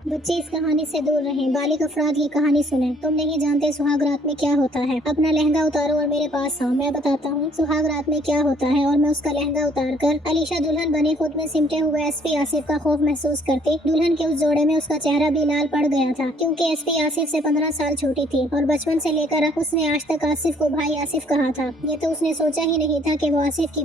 बच्चे इस कहानी से दूर रहें। बालिग अफराद ये कहानी सुने। तुम नहीं जानते सुहाग रात में क्या होता है। अपना लहंगा उतारो और मेरे पास आओ, मैं बताता हूँ सुहाग रात में क्या होता है। और मैं उसका लहंगा उतार कर अलीशा दुल्हन बनी खुद में सिमटे हुए एसपी आसिफ का खौफ महसूस करती। दुल्हन के उस जोड़े में उसका चेहरा भी लाल पड़ गया था, क्योंकि एसपी आसिफ से 15 साल छोटी थी और बचपन से लेकर उसने आज तक आसिफ को भाई आसिफ कहा था। ये तो उसने सोचा ही नहीं था कि वो आसिफ की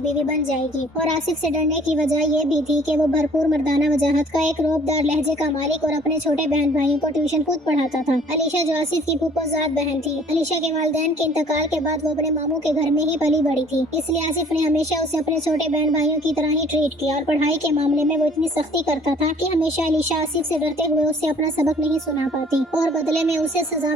बीवी बन जाएगी। और आसिफ से डरने की वजह ये भी थी कि वो भरपूर मर्दाना वजाहत का एक रोबदार लहजे का मालिक और अपने छोटे बहन भाइयों को ट्यूशन खुद पढ़ाता था। अलीशा जो आसिफ की फूफोजाद बहन थी, अलीशा के वालिदैन के इंतकाल के बाद वो अपने मामू के घर में ही पली बड़ी थी, इसलिए आसिफ ने हमेशा उसे अपने छोटे बहन भाइयों की तरह ही ट्रीट किया। और पढ़ाई के मामले में वो इतनी सख्ती करता था कि हमेशा अलीशा आसिफ से डरते हुए उससे अपना सबक नहीं सुना पाती और बदले में उसे सजा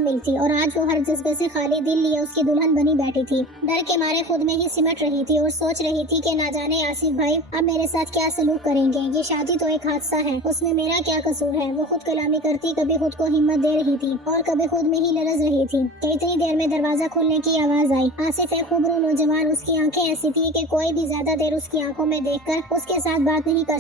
मिलती। और आज वो हर जज्बे से खाली दिल लिए उसकी दुल्हन बनी बैठी थी। डर के मारे खुद में ही सिमट रही थी और सोच रही थी कि ना जाने आसिफ भाई अब मेरे साथ क्या सलूक करेंगे। ये शादी तो एक हादसा है, उसमें मेरा क्या कसूर है। वो खुद कलामी करती, कभी खुद को हिम्मत दे रही थी और कभी खुद में ही लरज रही थी कि इतनी देर में दरवाजा खुलने की आवाज आई। आसिफ एक खूबरू नौजवान, उसकी आंखें ऐसी थी कि कोई भी ज्यादा देर उसकी आंखों में देखकर उसके साथ बात नहीं कर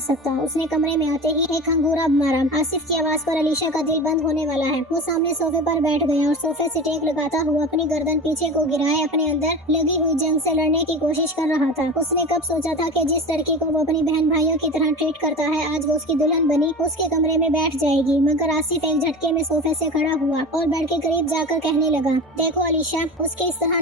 सकता। उसने कमरे में आते ही एक हंगूरा मारा। आसिफ की आवाज पर अलीशा का दिल बंद होने वाला है। वो सामने सोफे पर बैठ गया और सोफे से टेक लगाता हुआ अपनी गर्दन पीछे को गिराए अपने अंदर लगी हुई जंग से लड़ने की कोशिश कर रहा था। उसने कब सोचा था कि जिस लड़की को वो अपनी बहन भाइयों की तरह ट्रीट करता है, आज वो उसकी दुल्हन बनी उसके कमरे में बैठ जाएगी। मगर आसिफ एक झटके में सोफे से खड़ा हुआ और बेड के करीब जाकर कहने लगा, देखो अलीशा। उसके इस तरह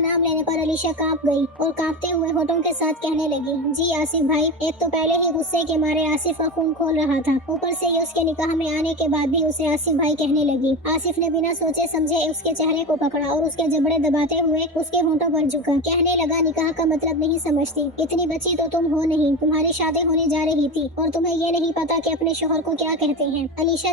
नाम लेने पर अलीशा कांप गई और कांपते हुए होठों के साथ कहने लगी, जी आसिफ भाई। एक तो पहले ही गुस्से के मारे आसिफ का खून खोल रहा था, ऊपर से ये उसके निकाह में आने के बाद भी उसे आसिफ भाई कहने लगी। आसिफ ने बिना सोचे समझे उसके चेहरे को पकड़ा और उसके जबड़े दबाते हुए उसके होठों पर झुका। कहने लगा, निकाह का मतलब नहीं समझती, इतनी बच्ची तो तुम हो नहीं, तुम्हारी शादी होने जा रही थी और तुम्हें ये नहीं पता कि अपने शोहर को क्या कहते हैं। अलीशा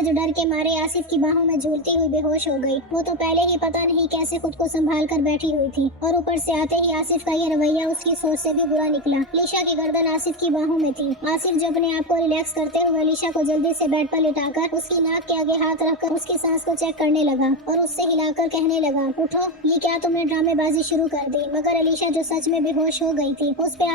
जो डर के मारे आसिफ की बाहों में झूलती हुई बेहोश हो गई। वो तो पहले ही पता नहीं कैसे खुद को संभाल कर बैठी हुई थी और ऊपर से आते ही आसिफ का ये रवैया उसकी सोच से भी बुरा निकला। अलीशा की गर्दन आसिफ की बाहों में थी। आसिफ जो अपने आप को रिलैक्स करते हुए अलीशा को जल्दी से बेड पर लिटाकर उसकी नाक के आगे हाथ रखकर उसकी सांस को चेक करने लगा और उससे हिलाकर कहने लगा, उठो। ये क्या तुमने ड्रामेबाजी शुरू कर दी। मगर अलीशा जो सच में बेहोश हो गई थी, उस पे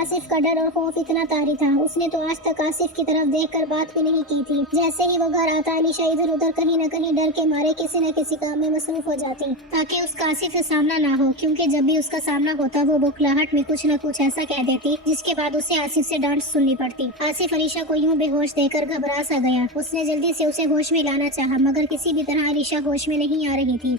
आसिफ का डर और खौफ इतना तारी था। उसने तो आज तक आसिफ की तरफ देखकर बात भी नहीं की थी। जैसे ही वो घर आता, अलीशा इधर उधर कहीं न कहीं डर के मारे किसी न किसी काम में मसरूफ हो जाती, ताकि उसका आसिफ से सामना ना हो। क्योंकि जब भी उसका सामना होता, वो बुखलाहट में कुछ न कुछ ऐसा कह देती जिसके बाद उसे आसिफ से डांट सुननी पड़ती। आसिफ अलीशा को यूं बेहोश देकर घबरा सा गया। उसने जल्दी से उसे होश में लाना चाहा, मगर किसी भी तरह अलीशा होश में नहीं आ रही थी।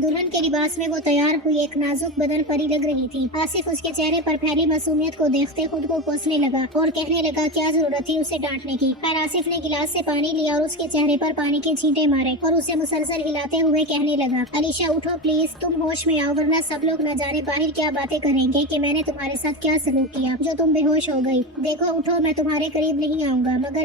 दुल्हन के लिबास में वो तैयार हुई एक नाजुक बदन परी लग रही थी। आसिफ उसके चेहरे पर फैली मासूमियत को देखते खुद को कोसने लगा और कहने लगा, क्या जरूरत थी उसे डांटने की। फिर आसिफ ने गिलास से पानी लिया और उसके चेहरे पर पानी के छींटे मारे और उसे मुसलसल हिलाते हुए कहने लगा, अलीशा उठो प्लीज, तुम होश में आओ, वरना सब लोग न जाने बाहर क्या बातें करेंगे कि मैंने तुम्हारे साथ क्या सलूक किया जो तुम बेहोश हो गई। देखो उठो, मैं तुम्हारे करीब नहीं आऊंगा। मगर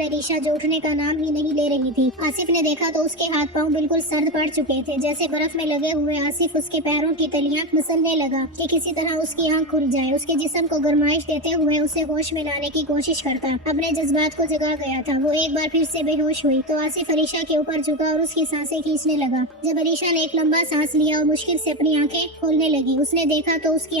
अलीशा जो उठने का नाम ही नहीं ले रही थी। आसिफ ने देखा तो उसके हाथ पांव बिल्कुल सर्द पड़ चुके थे, जैसे बर्फ में लगे हुए। आसिफ उसके पैरों की तलियां मसलने लगा कि किसी तरह उसकी आंख खुल जाए। उसके जिस्म को गरमाइश देते हुए उसे होश में लाने की कोशिश करता, अपने जज्बात को जगा गया था। वो एक बार फिर से बेहोश हुई तो आसिफ अलीशा के ऊपर झुका और उसकी सांसें खींचने लगा। जब अलीशा ने एक लंबा सांस लिया और मुश्किल से अपनी आंखें खोलने लगी, उसने देखा तो उसकी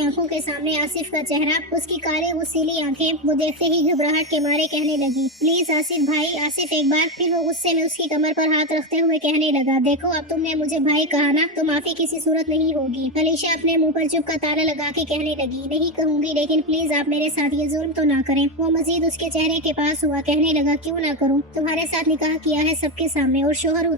आंखों के सामने आसिफ का चेहरा, उसकी काले वसीली आंखें। वो देखते ही घबराहट के मारे कहने लगी, प्लीज आसिफ भाई। आसिफ एक बार फिर वो गुस्से में उसकी कमर पर हाथ रखते हुए कहने लगा, देखो अब तुमने मुझे भाई कहा ना, तो माफी किसी सूरत नहीं होगी। अलीशा अपने मुंह पर चुप का ताला लगा के कहने लगी, नहीं कहूंगी, लेकिन प्लीज आप मेरे साथ ये जुल्म तो ना करें। वो मजीद उसके चेहरे के पास हुआ, कहने लगा, क्यों ना करूं, तुम्हारे साथ निकाह किया है सबके सामने और शोहर हूँ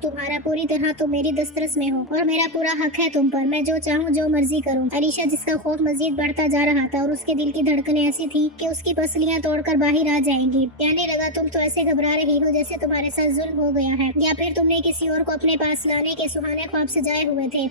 तुम्हारा, पूरी तरह तुम मेरी दस्तरस में हो और मेरा पूरा हक है तुम पर। मैं जो चाहूँ जो मर्जी करूँ। अलीशा जिसका खौफ मजीद बढ़ता जा रहा था और उसके दिल की धड़कनें ऐसी थी कि उसकी पसलियां तोड़कर बाहर आ जाएंगी। कहने लगा, तुम तो ऐसे घबरा रही हो जैसे तुम्हारे साथ जुल्म हो गया है, या फिर तुमने किसी और को अपने पास लाने के सुहाने ख्वाब सजाए हुए थे।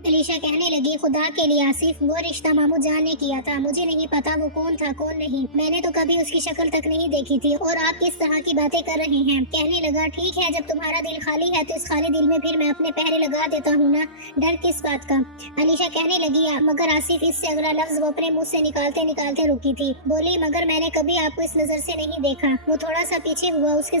अलीशा कहने लगी, खुदा के लिए आसिफ, वो रिश्ता मामू जान ने किया था, मुझे नहीं पता वो कौन था कौन नहीं। मैंने तो कभी उसकी शक्ल तक नहीं देखी थी और आप किस तरह की बातें कर रहे हैं। कहने लगा, ठीक है, जब तुम्हारा दिल खाली है तो इस खाली दिल में फिर मैं अपने पहरे लगा देता हूँ ना, डर किस बात का। अलीशा कहने लगी, मगर आसिफ, इससे अगला लफ्ज वो अपने मुँह से निकालते निकालते रुकी थी। बोली, मगर मैंने कभी आपको इस नजर से नहीं देखा। वो थोड़ा सा पीछे हुआ, उसके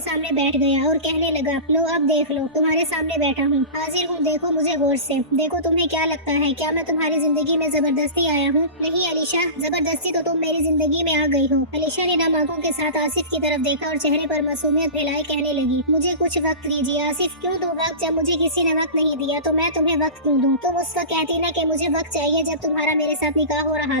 सामने बैठ गया और कहने लगा, लो अब देख लो, तुम्हारे सामने बैठा हूँ, हाजिर हूँ, देखो मुझे गौर से, देखो तुम्हें क्या क्या लगता है, क्या मैं तुम्हारी जिंदगी में जबरदस्ती आया हूँ? नहीं अलीशा, जबरदस्ती तो तुम मेरी जिंदगी में आ गई हो। अलीशा ने नम आंखों के साथ आसिफ की तरफ देखा और चेहरे पर मासूमियत फैलाए कहने लगी, मुझे कुछ वक्त दीजिए। आसिफ, क्यों दो वक्त? जब मुझे किसी ने वक्त नहीं दिया तो मैं तुम्हें वक्त क्यों दूं? तुम उस वक्त कहती ना कि मुझे वक्त चाहिए जब तुम्हारा मेरे साथ निकाह हो रहा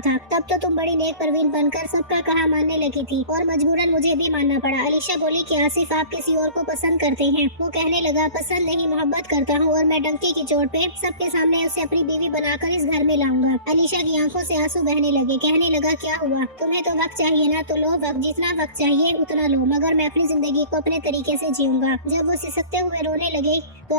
था। तब तो तुम बड़ी नेक परवीन बनकर सबका कहा मानने लगी थी और मजबूरन मुझे भी मानना पड़ा। अलीशा बोली कि आसिफ, आप किसी और को पसंद करते हैं? वो कहने लगा, पसंद नहीं, मोहब्बत करता हूँ और मैं डंके की चोट पे सबके सामने उसे अपनी बीवी बनाकर इस घर में लाऊंगा। अलीशा की आंखों से आंसू बहने लगे। कहने लगा, क्या हुआ? तुम्हें तो वक्त चाहिए ना, तो लो वक्त, जितना वक्त चाहिए उतना लो, मगर मैं अपनी जिंदगी को अपने तरीके से जीऊंगा। जब वो सिसकते हुए रोने लगे तो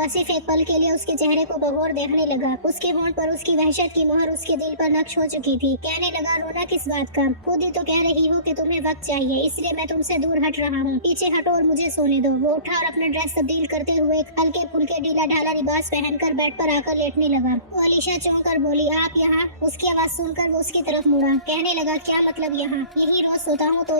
आसिफ एक पल के लिए उसके चेहरे को बगौर देखने लगा। उसके होंठ पर उसकी वहशत की मोहर उसके दिल पर नक्श हो चुकी थी। कहने लगा, रोना किस बात का? खुद ही तो कह रही हो कि तुम्हें वक्त चाहिए, इसलिए मैं तुमसे दूर हट रहा हूँ। पीछे हटो और मुझे सोने दो। वो उठा और अपना ड्रेस तब्दील करते हुए हल्के फुल्के ढीला ढाला लिबास पहनकर बेड पर आकर लेटने लगा। तो अलीशा चौंक कर बोली, आप यहाँ? उसकी आवाज सुनकर वो उसकी तरफ मुड़ा। कहने लगा, क्या मतलब यहाँ? यही रोज सोता हूँ तो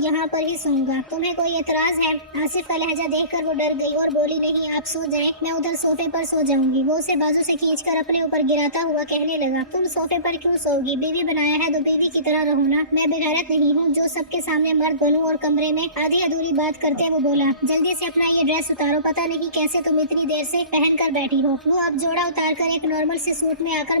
यहाँ पर ही सोऊंगा। तुम्हें कोई एतराज है? आसिफ का लहजा देखकर वो डर गई और बोली, नहीं, आप सो जाएं, मैं उधर सोफे पर सो जाऊंगी। वो उसे बाजू से खींचकर अपने ऊपर गिराता हुआ कहने लगा, तुम सोफे पर क्यों सोगी? बीवी बनाया है तो बीवी की तरह रहो ना। मैं बेगैरत नहीं हूँ जो सबके सामने मर्द बनूं और कमरे में आधी अधूरी बात करते। वो बोला, जल्दी से अपना ये ड्रेस उतारो, पता नहीं कैसे तुम इतनी देर से पहन कर बैठी हो। वो अब जोड़ा उतार कर एक नॉर्मल से सूट में आकर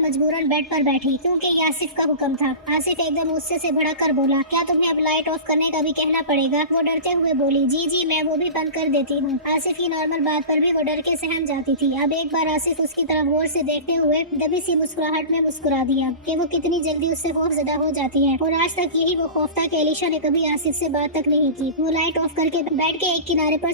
मजबूरन बेड पर बैठी, क्योंकि ये आसिफ का हुक्म था। आसिफ एकदम गुस्से से भड़क कर बोला, क्या तुम्हें अब लाइट ऑफ करने का भी कहना पड़ेगा? वो डरते हुए बोली, जी जी, मैं वो भी बंद कर देती हूँ। आसिफ की नॉर्मल बात पर भी वो डर के सहम जाती थी। अब एक बार आसिफ उसकी तरफ गौर से देखते हुए दबी सी मुस्कुराहट में मुस्कुरा दिया कि वो कितनी जल्दी उससे खौफजदा हो जाती है। और आज तक यही वो खौफ था कि अलीशा ने कभी आसिफ से बात तक नहीं की। वो लाइट ऑफ करके बेड के एक किनारे पर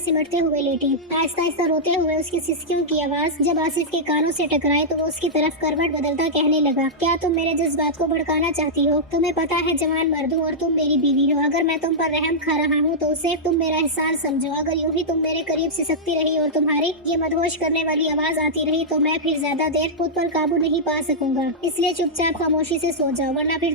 सिमटते हुए लेटी। आहिस्ता आहिस्ता रोते हुए उसकी सिसकियों की आवाज जब आसिफ के कानों से टकराई तो वो उसकी तरफ करवट बदलता कहने लगा, क्या तुम मेरे जज्बात को भड़काना चाहती हो? तुम्हें पता है जवान मर्द हूँ और तुम मेरी बीवी हो। अगर मैं तुम पर रहम खा रहा हूँ तो उसे तुम मेरा एहसान समझो। अगर यूं ही तुम मेरे करीब सिसकती रही और तुम्हारी ये मदहोश करने वाली आवाज आती रही तो मैं फिर ज्यादा देर खुद पर काबू नहीं पा सकूंगा। इसलिए चुपचाप खामोशी से सो जाओ, वरना फिर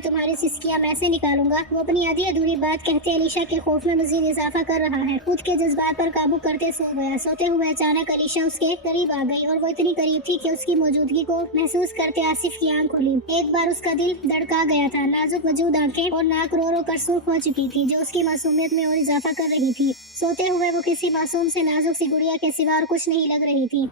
तुम्हारी सिसकियां मैं से निकालूंगा। वो अपनी आधी अधूरी बात कहते अलीशा के खौफ में मजीद इजाफा कर रहा है। खुद के जज्बात पर काबू करते सो गया। सोते हुए अचानक अलीशा उसके करीब आ गई और वो इतनी करीब थी कि उसकी मौजूदगी को महसूस करते आसिफ की आंख खुली। एक बार उसका दिल धड़का गया था। नाजुक वजूद आंखें और नाक रो रो कर सुर्ख हो चुकी थी, जो उसकी मासूमियत में और इजाफा कर रही थी। सोते हुए वो किसी मासूम से नाजुक सी गुड़िया के सिवा और कुछ नहीं लग रही थी।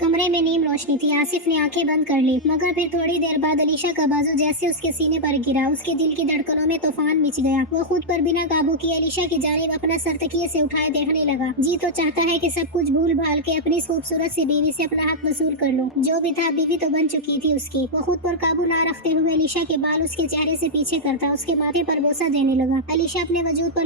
कमरे में नीम रोशनी थी। आसिफ ने आंखें बंद कर ली, मगर फिर थोड़ी देर बाद अलीशा का बाजू जैसे उसके सीने पर गिरा, उसके दिल की धड़कनों में तूफान मच गया। वो खुद पर बिना काबू किए अलीशा की जानिब अपना सर तकिए से उठाए देखने लगा। जी तो चाहता है कि सब कुछ भूल भाल के अपनी खूबसूरत सी बीवी से अपना हक वसूल कर लूं। जो भी था, बीवी तो बन चुकी थी उसकी। वो खुद पर काबू ना रखते हुए अलीशा के बाल उसके चेहरे से पीछे करता उसके माथे पर बोसा देने लगा। अलीशा अपने वजूद पर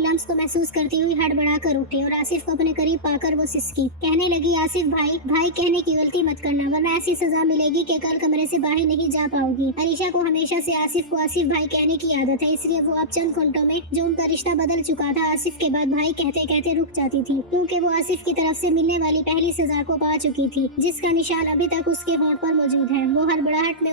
लम्स को महसूस करती हुई हड़बड़ा कर उठी और आसिफ को अपने करीब पाकर वो सिसकी। कहने लगी, आसिफ भाई, भाई कहने की गलती मत करना, वरना ऐसी सजा मिलेगी कि कल कमरे से बाहर नहीं जा पाओगी। अलीशा को हमेशा से आसिफ को आसिफ भाई कहने की आदत है, इसलिए वो अब चंद घंटों में जो उनका रिश्ता बदल चुका था, आसिफ के बाद भाई कहते कहते रुक जाती थी, क्योंकि वो आसिफ की तरफ से मिलने वाली पहली सजा को पा चुकी थी, जिसका निशान अभी तक उसके होंठ पर मौजूद है। वो हड़बड़ाहट में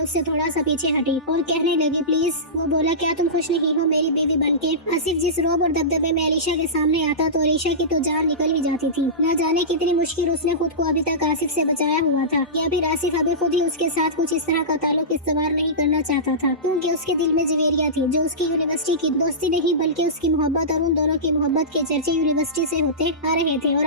उससे थोड़ा सा पीछे हटी और कहने लगी, प्लीज। वो बोला, क्या तुम खुश नहीं हो मेरी बीवी बनके? आसिफ जिस रोब और दबदबे में अलीशा के सामने आता तो अलीशा की तो जान निकल ही जाती थी। न जाने कितनी मुश्किल उसने खुद को अभी तक आसिफ से बचाया हुआ था, या फिर आसिफ अभी खुद ही उसके साथ कुछ इस तरह का ताल्लुक इस्तेमाल नहीं करना चाहता था, क्योंकि उसके दिल में जवेरिया थी, जो उसकी यूनिवर्सिटी की दोस्ती नहीं बल्कि उसकी मोहब्बत और उन दोनों की मोहब्बत के चर्चे यूनिवर्सिटी से होते आ रहे थे। और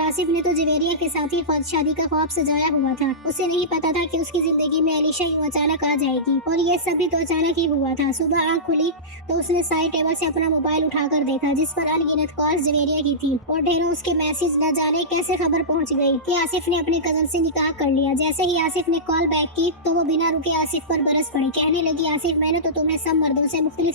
आसिफ ने तो जवेरिया के साथ ही शादी का ख्वाब सजाया हुआ था। उसे नहीं पता था कि उसकी जिंदगी में अलीशा यूं अचानक आ जाएगी, और ये सब भी तो अचानक ही हुआ था। सुबह आँख खुली तो उसने साइड टेबल से अपना मोबाइल उठाकर देखा, जिस पर अनगिनत कॉल्स जवेरिया की थी और ढेरों उसके मैसेज। न जाने कैसे खबर पहुंच गई कि आसिफ ने अपने कजन से निकाह कर लिया। जैसे ही आसिफ ने कॉल बैक की तो वो बिना रुके आसिफ पर बरस पड़ी। कहने लगी, आसिफ, मैंने तो तुम्हें सब मर्दों से मुख्तलिफ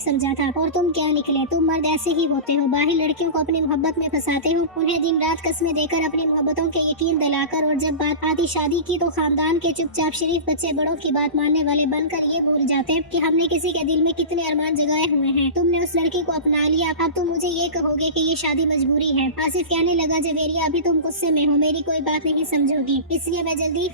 समझा था, और तुम क्या निकले? तुम मर्द ऐसे ही होते हो, बाहर लड़कियों को अपनी मोहब्बत में फंसाते हो, उन्हें दिन रात कस्में देकर अपनी मोहब्बतों के यकीन दिलाकर, और जब बात आती शादी की तो खानदान के चुपचाप शरीफ बच्चे बड़ों की बात मानने वाले बनकर ये भूल जाते कि हमने किसी के दिल में कितने अरमान जगाए हुए हैं। तुमने उस लड़की को अपना लिया, अब तुम मुझे ये कहोगे कि ये शादी मजबूरी है। आसिफ कहने लगा, जवेरिया, अभी तुम गुस्से में हो, मेरी कोई बात नहीं समझोगी, इसलिए मैं जल्दी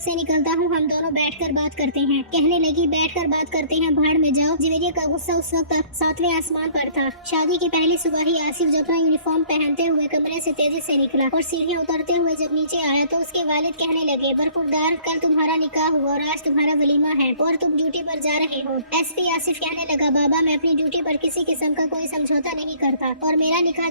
से निकलता हूँ, हम दोनों बैठकर बात करते हैं। कहने लगी, बैठकर बात करते हैं, भाड़ में जाओ। जवेरिया का गुस्सा उस वक्त सातवें आसमान पर था। शादी की पहली सुबह ही आसिफ जब अपना यूनिफॉर्म पहनते हुए कमरे से तेजी से निकला और सीढ़ियाँ उतरते हुए जब नीचे आया तो उसके वालिद कहने लगे, बरखुरदार, कल तुम्हारा निकाह हुआ और आज तुम्हारा वलीमा है, और तुम ड्यूटी पर जा रहे हो। एसपी आसिफ कहने लगा, बाबा मैं अपनी ड्यूटी पर किसी किस्म का कोई समझौता नहीं करता और मेरा निकाह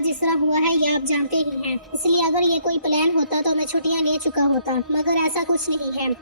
जिस तरह हुआ है ये आप जानते ही हैं। इसलिए अगर ये कोई प्लान होता तो मैं छुट्टियां ले चुका होता, मगर ऐसा कुछ नहीं है।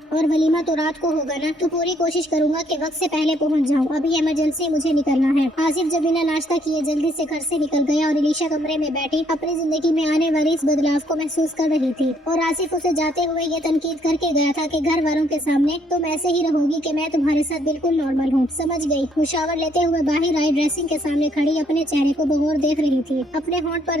और वलीमा तो रात को होगा ना, तो पूरी कोशिश करूंगा कि वक्त से पहले पहुंच जाऊं। अभी इमरजेंसी मुझे निकलना है। आसिफ जब बिना नाश्ता किए जल्दी से घर से निकल गया और अलीशा कमरे में बैठी अपनी जिंदगी में आने वाले इस बदलाव को महसूस कर रही थी। और आसिफ उसे जाते हुए ये तनकीद करके गया था कि घर वालों के सामने तुम ऐसे ही रहोगी कि मैं तुम्हारे साथ बिल्कुल नॉर्मल हूँ। समझ गई। वो शावर लेते हुए बाहर आई ड्रेसिंग के सामने खड़ी अपने चेहरे को बगौर देख रही थी, अपने होंठ पर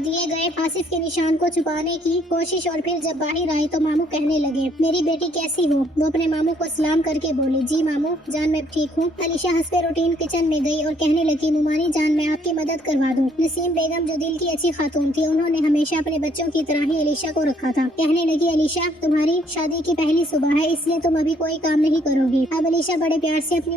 दिए गए आसिफ के निशान को छुपाने की कोशिश। और फिर जब बाहर आई तो मामू कहने लगे, मेरी बेटी कैसी हो? वो अपने मामू को सलाम करके बोली, जी मामू जान मैं ठीक हूँ। अलीशा हंसते रूटीन किचन में गई और कहने लगी, मुमानी जान मैं आपकी मदद करवा दूँ। नसीम बेगम जो दिल की अच्छी खातून थी, उन्होंने हमेशा अपने बच्चों की तरह ही अलीशा को रखा था। कहने लगी, अलीशा तुम्हारी शादी की पहली सुबह है, इसलिए तुम अभी कोई काम नहीं करोगी। अब अलीशा बड़े प्यार से अपनी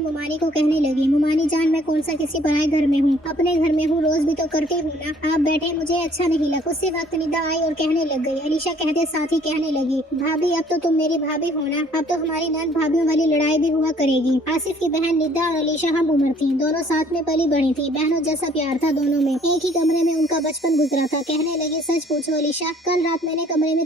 मुमानी को कहने लगी, मुमानी जान मैं कौन सा किसी पराए घर में हूँ, अपने घर में हूँ, रोज भी तो करती हूँ ना। आप बैठे, मुझे अच्छा नहीं लगा। उसी वक्त निदा आई और कहने लग गई। अलीशा कहते साथ ही कहने लगी, भाभी अब तो तुम मेरी भाभी हो ना, अब तो हमारी नन भाभी वाली लड़ाई भी हुआ करेगी। आसिफ की बहन निदा और अलीशा हम उम्र थी, दोनों साथ में पली बड़ी थी। बहनों जैसा प्यार था दोनों में, एक ही कमरे में उनका बचपन गुजरा था। कहने लगी, सच पूछो अलीशा, कल रात मैंने कमरे में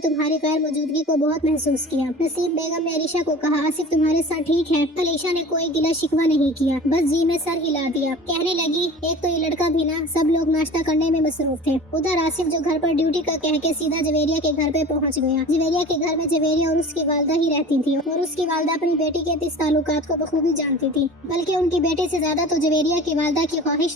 तुम्हारी गैर मौजूदगी को बहुत महसूस किया। नसीब बेगम ने अलीशा को कहा, आसिफ तुम्हारे साथ ठीक है? अलीशा ने कोई गिला शिकवा नहीं किया, बस जी में सर हिला दिया। कहने लगी, एक तो ये लड़का भी ना, सब लोग नाश्ता करने में मसरूफ थे। उधर आसिफ जो घर पर ड्यूटी का कह के सीधा जवेरिया के घर पे पहुंच गया। जवेरिया के घर में जवेरिया और उसकी वालदा ही रहती थी और उसकी वालदा अपनी बेटी के इस ताल्लुकात को बखूबी जानती थी, बल्कि उनकी बेटे से ज्यादा तो जवेरिया की वालदा की ख्वाहिश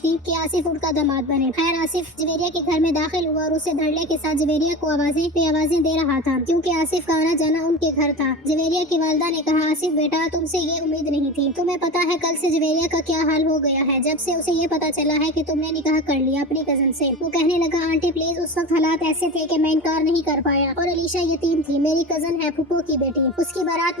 थी कि आसिफ उनका दामाद बने। खैर आसिफ जवेरिया के घर में दाखिल हुआ और उसे धड़ल्ले के साथ जवेरिया को आवाजें पे आवाजें दे रहा था, क्योंकि आसिफ का आना जाना उनके घर था। जवेरिया की वालदा ने कहा, आसिफ बेटा तुमसे ये उम्मीद नहीं थी। तुम्हें पता है कल से जवेरिया का क्या हाल हो गया है, जब से उसे ये पता चला है कि तुमने निकाह कर लिया अपनी कजन से। वो कहने लगा, आंटी प्लीज, उस वक्त हालात ऐसे थे कि मैं इनकार नहीं कर पाया और अलीशा यतीम थी, मेरी कजन है, फूफो की बेटी, उसकी बारात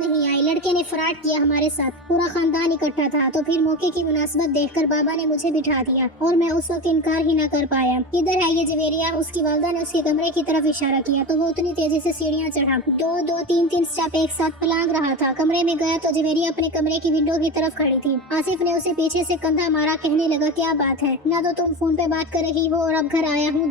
नहीं आई, लड़के ने फ्रॉड किया हमारे साथ, पूरा खानदान इकट्ठा था। तो फिर मौके की मुनासिबत देखकर बाबा ने मुझे बिठा दिया और मैं उस वक्त इनकार ही ना कर पाया। किधर है ये जवेरिया? उसकी वालदा ने उसके कमरे की तरफ इशारा किया तो वो उतनी तेजी से सीढ़ियां चढ़ा, दो तीन स्टेप एक साथ पलांग रहा था। कमरे में गया तो जवेरिया अपने कमरे की विंडो की तरफ खड़ी थी। आसिफ ने उसे पीछे से कंधा मारा। कहने लगा, क्या बात है? ना तो तुम फोन पे बात कर रही हो और अब घर आया हूँ,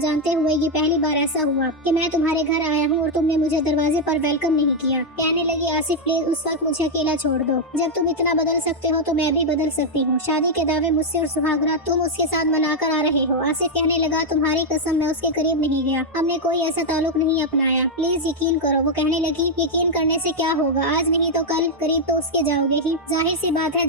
जानते हुए ये पहली बार ऐसा हुआ कि मैं तुम्हारे घर आया हूँ और तुमने मुझे दरवाजे पर वेलकम नहीं किया। कहने लगी, आसिफ प्लीज उस वक्त मुझे अकेला छोड़ दो, जब तुम इतना बदल सकते हो तो मैं भी बदल सकती हूँ। शादी के दावे मुझसे और सुहागरात तुम उसके साथ मनाकर आ रहे हो। आसिफ कहने लगा, तुम्हारी कसम मैं उसके करीब नहीं गया, हमने कोई ऐसा ताल्लुक नहीं अपनाया, प्लीज यकीन करो। वो कहने लगी, यकीन करने से क्या होगा, आज नहीं तो कल करीब तो उसके जाओगे ही। जाहिर सी बात है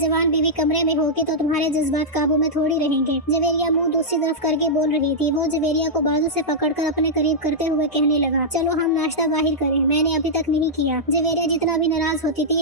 जवान बीवी कमरे में होगी तो तुम्हारे जज्बात काबू में थोड़ी रहेंगे। जवेरिया मुंह दूसरी तरफ करके बोल रही थी। वो जवेरिया को बाजू से पकड़कर अपने करीब करते हुए कहने लगा, चलो हम नाश्ता बाहर करें, मैंने अभी तक नहीं किया। जवेरिया जितना भी नाराज होती थी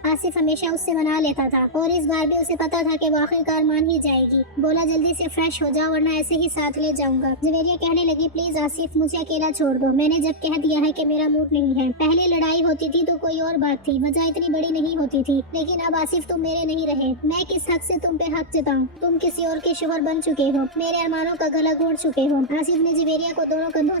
आसिफ हमेशा उससे मना लेता था और इस बार भी उसे पता था कि वो आखिरकार मान ही जाएगी। बोला, जल्दी से फ्रेश हो जाओ वरना ऐसे ही साथ ले जाऊंगा। जवेरिया कहने लगी, प्लीज आसिफ मुझे अकेला छोड़ दो, मैंने जब कह दिया है कि मेरा मूड नहीं है। पहले लड़ाई होती थी तो कोई और बात थी, वजह इतनी बड़ी नहीं होती थी, लेकिन अब आसिफ तुम मेरे नहीं रहे। मैं किस हक से तुम पे हक जताऊं? तुम किसी और के शोहर बन चुके हो, मेरे अरमानों का गला घोट चुके हो। आसिफ ने जवेरिया को दोनों कंधों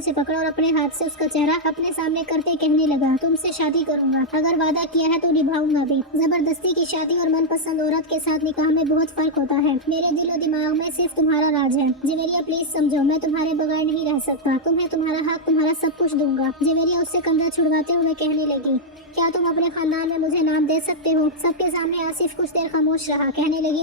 से पकड़ा और अपने हाथ से उसका चेहरा अपने सामने करते कहने लगा, तुमसे शादी करूंगा, अगर वादा किया है तो निभाऊंगा भी। जबरदस्ती की शादी और मनपसंद औरत के साथ निकाह में बहुत फर्क होता है। मेरे दिल और दिमाग में सिर्फ तुम्हारा राज है। जवेरिया प्लीज समझो, मैं तुम्हारे बगैर नहीं रह सकता, तुम्हें तुम्हारा हक, तुम्हारा सब कुछ दूंगा। जवेरिया उससे कंधा छुड़वाते हुए कहने लगी, क्या तुम अपने खानदान में मुझे नाम दे सकते हो? सबके सामने आसिफ कुछ देर खामोश रहा। कहने लगी,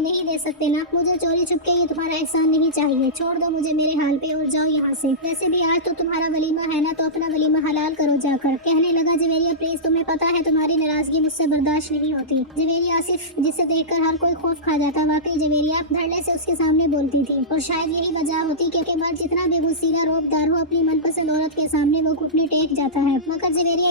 नहीं दे सकते ना, मुझे चोरी छुपके ये तुम्हारा एहसान नहीं चाहिए, छोड़ दो मुझे मेरे हाल पे और जाओ यहाँ से। वैसे भी आज तो तुम्हारा वलीमा है ना, तो अपना वलीमा हलाल करो जाकर। कहने लगा, जवेरिया प्लीज, तुम्हें पता है तुम्हारी नाराजगी मुझसे बर्दाश्त नहीं होती। जवेरिया आसिफ जिसे देखकर हर कोई खौफ खा जाता। वाकई जवेरिया धड़ल्ले से उसके सामने बोलती थी और शायद यही वजह होती क्योंकि मर्द जितना बेगुसीला रोबदार हो, अपनी मनपसंद औरत के सामने वो घुटने टेक जाता है। मगर जवेरिया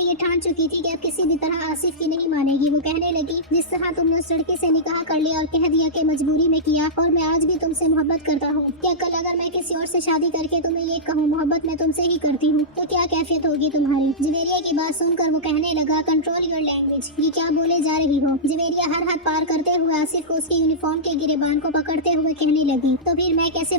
ये ठान चुकी थी कि अब किसी भी तरह आसिफ की नहीं मानेगी। वो कहने लगी, जिस तरह तुमने उस लड़के से निकाह कर लिया और कह दिया कि मजबूरी में किया, और मैं आज भी तुमसे मोहब्बत करता हूँ, क्या कल अगर मैं किसी और से शादी करके तुम्हें ये कहूँ मोहब्बत मैं तुमसे ही करती हूँ, तो क्या कैफियत होगी तुम्हारी? जवेरिया की बात सुनकर वो कहने लगा, कंट्रोल योर लैंग्वेज, बिच, ये क्या बोले जा रही हो? जवेरिया हर हद पार करते हुए आसिफ को उसके यूनिफॉर्म के गिरेबान को पकड़ते हुए कहने लगी, तो फिर मैं कैसे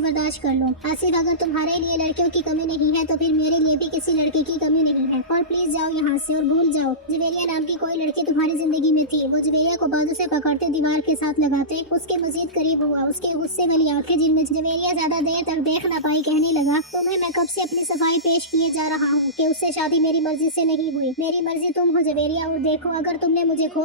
बर्दाश्त कर लूं? आसिफ, अगर तुम्हारे लिए लड़कियों की कमी नहीं है तो फिर मेरे लिए भी किसी लड़के की कमी नहीं है, और प्लीज जाओ यहाँ से और भूल जाओ जवेरिया नाम की कोई लड़की तुम्हारी जिंदगी में थी। वो जवेरिया को बाजू से पकड़ते दीवार के साथ लगाते उसके मजीद करीब हुआ। उसके गुस्से वाली आंखें जिनमें जवेरिया ज्यादा देर तक देख न पाई कहने लगा, तुम्हें मैं कब से अपनी सफाई पेश किए जा रहा हूँ कि उससे शादी मेरी मर्जी से नहीं हुई। मेरी मर्जी तुम हो जवेरिया, और देखो अगर तुमने मुझे खो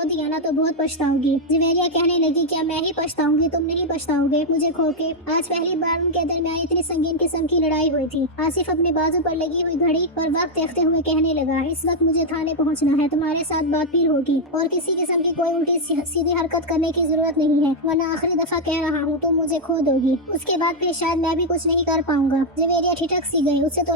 दिया ना तो बहुत पछताओगी। जवेरिया कहने लगी, क्या मैं ही पछताऊंगी? तुम नहीं पछताओगे मुझे खो के। आज पहली बार उनके दरमियान इतनी संगीन किस्म की लड़ाई हुई थी। आसिफ अपने बाजू पर लगी हुई घड़ी पर वक्त देखते हुए कहने लगा, इस वक्त मुझे थाने पहुंचना है, तुम्हारे साथ बात फिर होगी और किसी किस्म की कोई उल्टी सीधी हरकत करने की जरूरत नहीं है, वरना आखिरी दफा कह रहा हूँ तुम मुझे खो दोगी। उसके बाद फिर शायद मैं भी कुछ नहीं कर पाऊंगा। जवेरिया ठिठक सी गई। उसे तो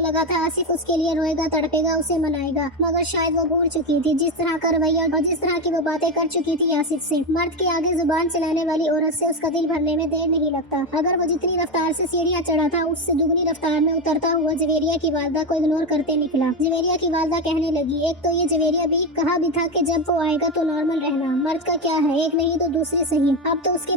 लगा था आसिफ उसके लिए रोएगा, तड़पेगा, उसे मनाएगा, मगर शायद वो भूल चुकी थी जिस तरह का रवैया और जिस तरह की वो बातें कर चुकी थी आसिफ से। मर्द के आगे जुबान चलाने वाली औरत से उसका दिल भरने में देर नहीं लगता। अगर वो जितनी रफ्तार से सीढ़ियाँ चढ़ा था उससे दुगनी रफ्तार में उतरता हुआ जवेरिया की वालदा को इग्नोर करते निकला। जवेरिया की वालदा कहने लगी, एक तो ये जवेरिया भी कहा भी था कि जब वो आएगा तो नॉर्मल रहना, मर्द का क्या है, एक नहीं तो दूसरे सही। अब तो उसके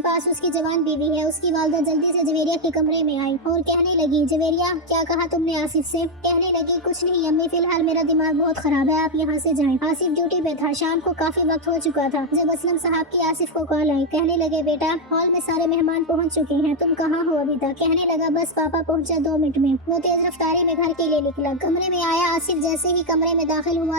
पास उसकी जवान बीवी है। उसकी वालदा जल्दी से जवेरिया के कमरे में आई और कहने लगी, जवेरिया क्या कहा तुमने आसिफ से? कहने लगी, कुछ नहीं अम्मी, फिलहाल मेरा दिमाग बहुत खराब है, आप यहाँ से जाएं। आसिफ ड्यूटी पे था, शाम को काफी वक्त हो चुका था जब असलम साहब की आसिफ को कॉल आई। कहने लगे, बेटा हॉल में सारे मेहमान पहुँच चुके हैं, तुम कहाँ हो अभी तक? कहने लगा, बस पापा पहुँचा 2 मिनट में। वो तेज रफ्तारी में घर के लिए निकला। कमरे में आया आसिफ जैसे ही कमरे में दाखिल हुआ,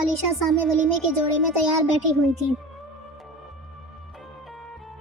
अलीशा सामने वलीमे के जोड़े में तैयार बैठी हुई थी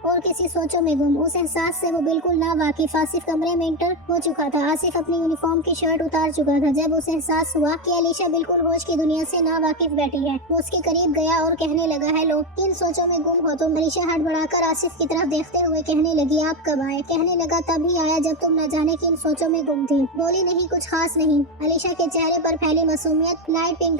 और किसी सोचों में गुम। उस एहसास से वो बिल्कुल ना वाकिफ आसिफ कमरे में इंटर हो चुका था। आसिफ अपनी यूनिफॉर्म की शर्ट उतार चुका था जब उसे एहसास हुआ कि अलीशा बिल्कुल होश की दुनिया से ना वाकिफ बैठी है। वो उसके करीब गया और कहने लगा, हेलो, किन सोचों में गुम हो तुम? अलीशा हड़बड़ाकर आसिफ की तरफ देखते हुए कहने लगी, आप कब आए? कहने लगा, तभी आया जब तुम न जाने किन सोचों में गुम थी। बोली, नहीं कुछ खास नहीं। अलीशा के चेहरे पर फैली मासूमियत लाइट पिंक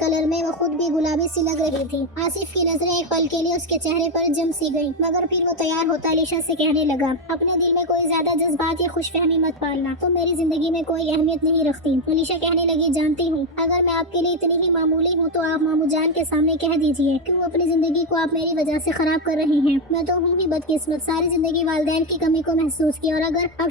कलर में वो खुद भी गुलाबी सी लग रही थी। आसिफ की नजरें एक पल के लिए उसके चेहरे पर जम सी गई, मगर फिर वो तैयार होता अलीशा से कहने लगा, अपने दिल में कोई ज्यादा जज्बात या खुशफहमी मत पालना, तुम मेरी जिंदगी में कोई अहमियत नहीं रखती। अलीशा कहने लगी, जानती हूँ, अगर मैं आपके लिए इतनी ही मामूली हूँ तो आप मामू जान के सामने कह दीजिए, क्यों अपनी जिंदगी को आप मेरी वजह से खराब कर रही हैं। मैं तो हूँ ही बदकिस्मत, सारी जिंदगी वालिदैन की कमी को महसूस की, और अगर अब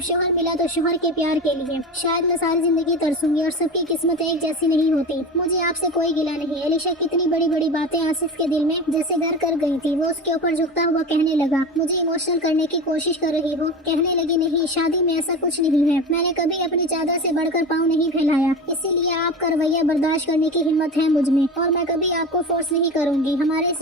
शोहर मिला तो शोहर के प्यार के लिए। शायद मैं सारी जिंदगी तरसूंगी और सबकी किस्मत एक जैसी नहीं होती। मुझे आपसे कोई गिला नहीं। अलीशा कितनी बड़ी बड़ी बातें आसिफ के दिल में जैसे घर कर गई थी। वो उसके ऊपर झुकता हुआ कहने लगा, मुझे इमोशनल करने की कोशिश कर रही हो? कहने लगी, नहीं, शादी में ऐसा कुछ नहीं है। मैंने कभी अपनी चादर से बढ़कर पाँव नहीं फैलाया, इसीलिए आपका रवैया बर्दाश्त करने की हिम्मत है मुझ में, और मैं कभी आपको फोर्स नहीं करूंगी। हमारे इस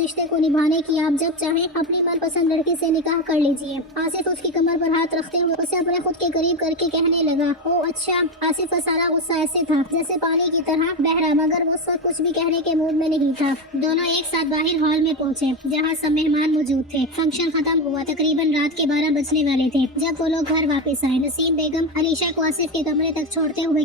रिश्ते को निभाने की आप जब चाहें अपनी मनपसंद लड़की से निकाह कर लीजिए। आसिफ उसकी कमर पर हाथ रखते हुए उसे अपने खुद के करीब करके कहने लगा, ओ अच्छा। आसिफ का सारा गुस्सा ऐसे था जैसे पानी की तरह बह रहा, मगर वो सब कुछ भी कहने के मूड में नहीं था। दोनों एक साथ बाहर हॉल में पहुँचे जहाँ सब मेहमान मौजूद थे। फंक्शन खत्म हुआ, तकरीबन रात के 12 बजने वाले थे जब वो लोग घर वापस आए। नसीम बेगम अलीशा को आसिफ के कमरे तक छोड़ते हुए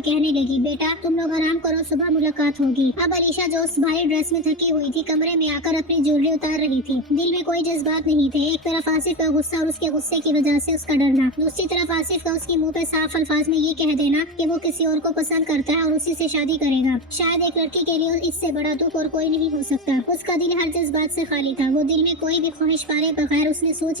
कहने लगी, बेटा तुम लोग आराम करो, सुबह मुलाकात होगी। अब अलीशा जो उस भारी ड्रेस में थकी हुई थी कमरे में आकर अपनी ज्वेलरी उतार रही थी। दिल में कोई जज्बात नहीं थे। एक तरफ आसिफ का गुस्सा और उसके गुस्से की वजह से उसका डरना, दूसरी तरफ आसिफ का उसके मुंह पे साफ अल्फाज में ये कह देना कि वो किसी और को पसंद करता है और उसी से शादी करेगा। शायद एक लड़की के लिए इससे बड़ा दुख और कोई नहीं हो सकता। उसका दिल हर जज्बात से खाली था। वो दिल में कोई भी ख्वाहिश पारे बगैर उसने सोच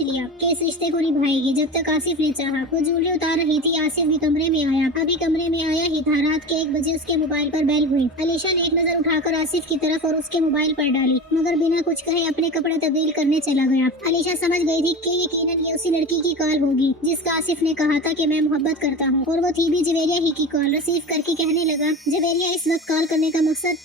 लिया कि इस रिश्ते को निभाएगी जब तक आसिफ ने चाहा। वो ज्वेलरी उतार रही थी, आसिफ भी कमरे में आया। अभी कमरे में आया ही था, रात के 1 बजे उसके मोबाइल पर बेल हुई। अलीशा ने एक नजर उठाकर आसिफ की तरफ और उसके मोबाइल पर डाली, मगर बिना कुछ कहे अपने कपड़े तब्दील करने चला गया। अलीशा समझ गई थी कि यकीनन ये उसी लड़की की कॉल होगी जिसका आसिफ ने कहा था कि मैं मोहब्बत करता हूँ, और वो थी भी जवेरिया ही की कॉल। रिसीव करके कहने लगा, जवेरिया इस वक्त कॉल करने का मकसद?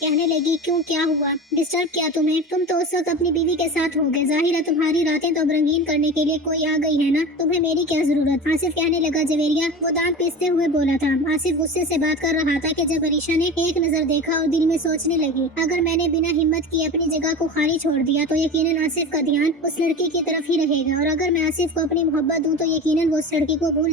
कहने लगी, क्यों, क्या हुआ, डिस्टर्ब किया तुम्हें? तुम तो उस वक्त अपनी बीवी के साथ हो गए। जाहिर है तुम्हारी रातें तो रंगीन करने के लिए कोई आ गई है ना, तुम्हें मेरी क्या जरूरत? आसिफ कहने लगा, जवेरिया, वो दांत पीसते हुए बोला था। आसिफ गुस्से से बात कर रहा था कि जब अलीशा ने एक नजर देखा और दिल में सोचने लगी, अगर मैंने बिना हिम्मत की अपनी जगह को खाली छोड़ दिया तो यकीनन आसिफ का ध्यान उस लड़की की तरफ ही रहेगा, और अगर मैं आसिफ को अपनी मोहब्बत दूं तो यकीनन वो उस लड़की को भूल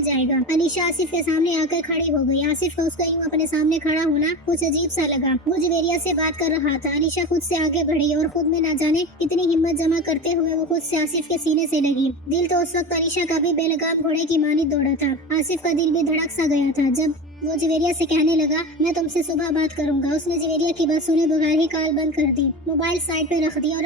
जाएगा। अलीशा आसिफ के सामने आकर खड़ी हो गई। आसिफ को उसका यूं अपने सामने खड़ा होना कुछ अजीब सा लगा। वो जवेरिया से बात कर रहा था। अलीशा खुद से आगे बढ़ी और खुद में ना जाने कितनी हिम्मत जमा करते हुए वो खुद से आसिफ के सीने से लगी। दिल तो उस वक्त अलीशा का भी बेलगाम घोड़े की मानी दौड़ा था। आसिफ का दिल भी धड़क सा गया था जब वो जवेरिया से कहने लगा, मैं तुमसे सुबह बात करूंगा। उसने जवेरिया की बात सुने बगैर ही कॉल बंद कर दी, मोबाइल साइड पे रख दिया और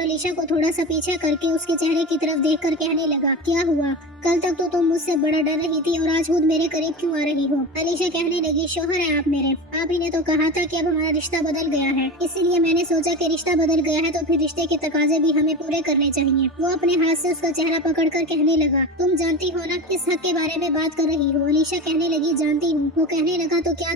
अलीशा को थोड़ा सा पीछे करके उसके चेहरे की तरफ देखकर कहने लगा, क्या हुआ? कल तक तो तुम मुझसे बड़ा डर रही थी और आज खुद मेरे करीब क्यों आ रही हो? अलीशा कहने लगी, शोहर है आप मेरे, आप ही ने तो कहा था कि अब हमारा रिश्ता बदल गया है, इसीलिए मैंने सोचा कि रिश्ता बदल गया है तो फिर रिश्ते के तकाजे भी हमें पूरे करने चाहिए। वो अपने हाथ से उसका चेहरा पकड़कर कहने लगा, तुम जानती हो ना किस हक के बारे में बात कर रही हो? अलीशा कहने लगी, जानती हूँ। वो कहने लगा, तो क्या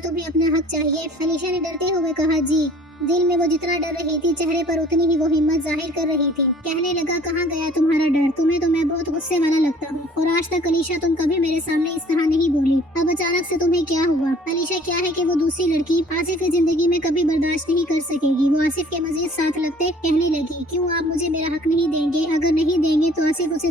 तुम्हें अपना हक चाहिए? अलीशा ने डरते हुए कहा, जी। दिल में वो जितना डर रही थी चेहरे पर उतनी ही वो हिम्मत जाहिर कर रही थी। कहने लगा, कहाँ गया तुम्हारा डर? तुम्हें तो मैं बहुत गुस्से वाला लगता हूँ और आज तक अलीशा तुम कभी मेरे सामने इस तरह नहीं बोली, अब अचानक से तुम्हें क्या हुआ? अलीशा क्या है कि वो दूसरी लड़की आसिफ की जिंदगी में कभी बर्दाश्त नहीं कर सकेगी। वो आसिफ के मजीद साथ लगते कहने लगी, क्यों आप मुझे मेरा हक नहीं देंगे? अगर नहीं देंगे तो आसिफ उसे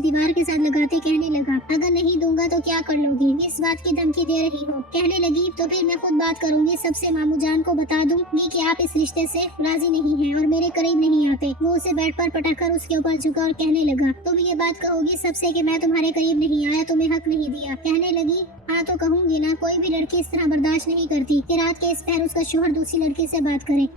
दीवार के साथ लगाते कहने लगा, अगर नहीं दूंगा तो क्या कर लोगी? इस बात की धमकी दे रही हो? कहने लगी, तो फिर मैं खुद बात करूंगी, सबसे मामू जान को बता दूंगी कि आप इस रिश्ते से राजी नहीं हैं और मेरे करीब नहीं आते। वो उसे बेड पर पटक उसके ऊपर झुका और कहने लगा, तुम ये बात कहोगी सबसे कि मैं तुम्हारे करीब नहीं आया, तुम्हें हक नहीं दिया? कहने लगी, हाँ तो कहूंगी ना, कोई भी लड़की इस तरह बर्दाश्त नहीं करती कि रात के इस पहर उसका शोहर दूसरी लड़की से बात करे।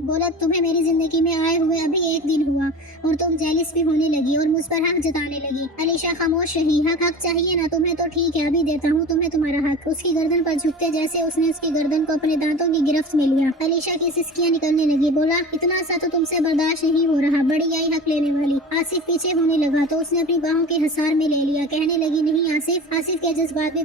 बोला, तुम्हें मेरी जिंदगी में आए हुए अभी 1 दिन हुआ और तुम जेलिस भी होने लगी और मुझ पर हक जताने लगी। अलीशा खामोश रही। हक चाहिए ना तुम्हें? तो ठीक है, अभी देता हूँ तुम्हें तुम्हारा हक। उसकी गर्दन पर झुकते जैसे उसने उसकी गर्दन को अपने दांतों की गिरफ्त में लिया। अलीशा की सिसकियां निकलने लगी। बोला, इतना सा तो तुमसे बर्दाश्त नहीं हो रहा, बड़ी आई हक लेने वाली। आसिफ पीछे होने लगा तो उसने अपनी बाहों के हसार में ले लिया। कहने लगी, नहीं आसिफ। आसिफ के जज्बात भी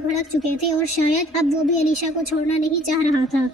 भड़क चुके थे और शायद अब वो भी अलीशा को छोड़ना नहीं चाह रहा था।